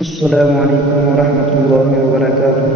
السلام علیکم ورحمۃ اللہ وبرکاتہ۔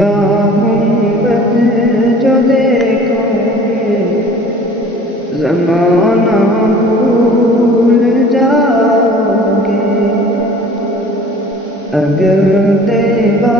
گنبد جو دیکھو گے زمانہ بھول جاؤ گے، اگر دیبا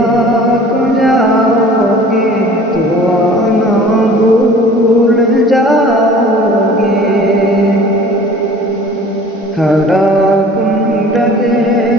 کو جاؤ گے تو آنا بھول جاؤ گے۔ ہرا گنبد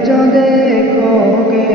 جو دیکھو گے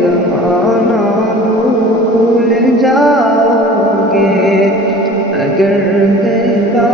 زمانہ بھول جاؤ گے، اگر دیبا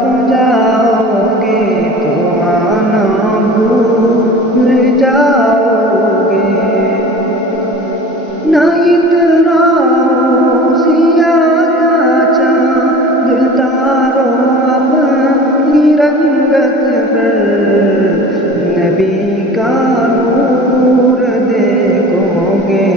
کو جاؤ گے تو آنا بھول جاؤ گے۔ نہ اتراؤ سیاہ چاند تارو اپنی رنگت پر، نبی کا نور دیکھو گے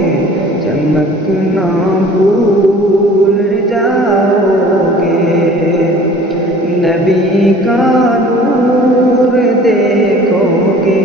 چمکنا بھول جاؤ گے۔ نبی کا نور دیکھو گے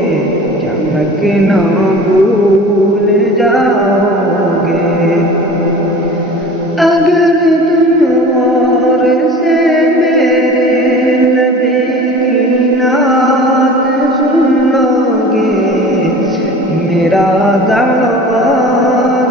چمکنا بھول جاؤ گے۔ اگر تم اور سے میرے نبی کی نعت سن لو گے، میرا دعویٰ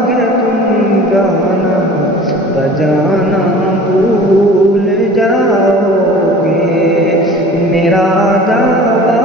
کہ تم گانا بجانا بھول جاؤ گے، میرا دعویٰ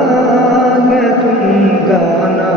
کہ تم گانا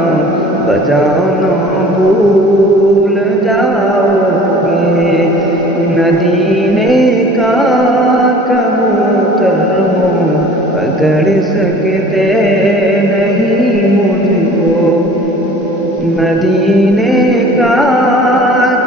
بجانا بھول جاؤ گے۔ مدینے کا کبوتر ہوں پکڑ سکتے نہیں مجھ کو، مدینے کا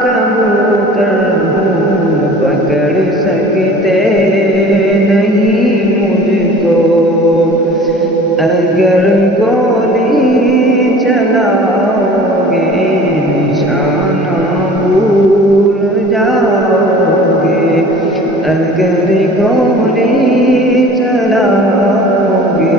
کبوتر ہوں پکڑ سکتے نہیں مجھ کو۔ اگر گولی چلاؤ گے نشانہ بھول جاؤ گے، اگر گولی چلاؤ گے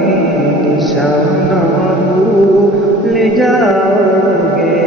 نشانہ بھول جاؤ گے۔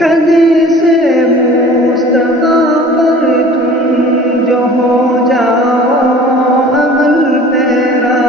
حدیث مصطفیٰ پر تم جو ہو جاؤ عمل پیرا،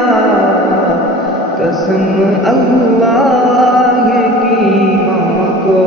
قسم اللہ کی ماں کو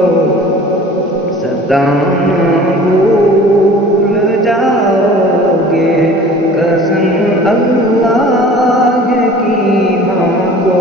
ستانا بھول جاؤ گے، قسم اللہ کی ماں کو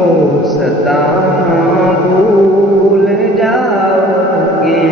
ستانا بھول جاؤ گے۔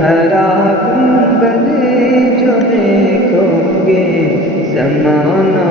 ہرا گنبد جو دیکھو گے زمانہ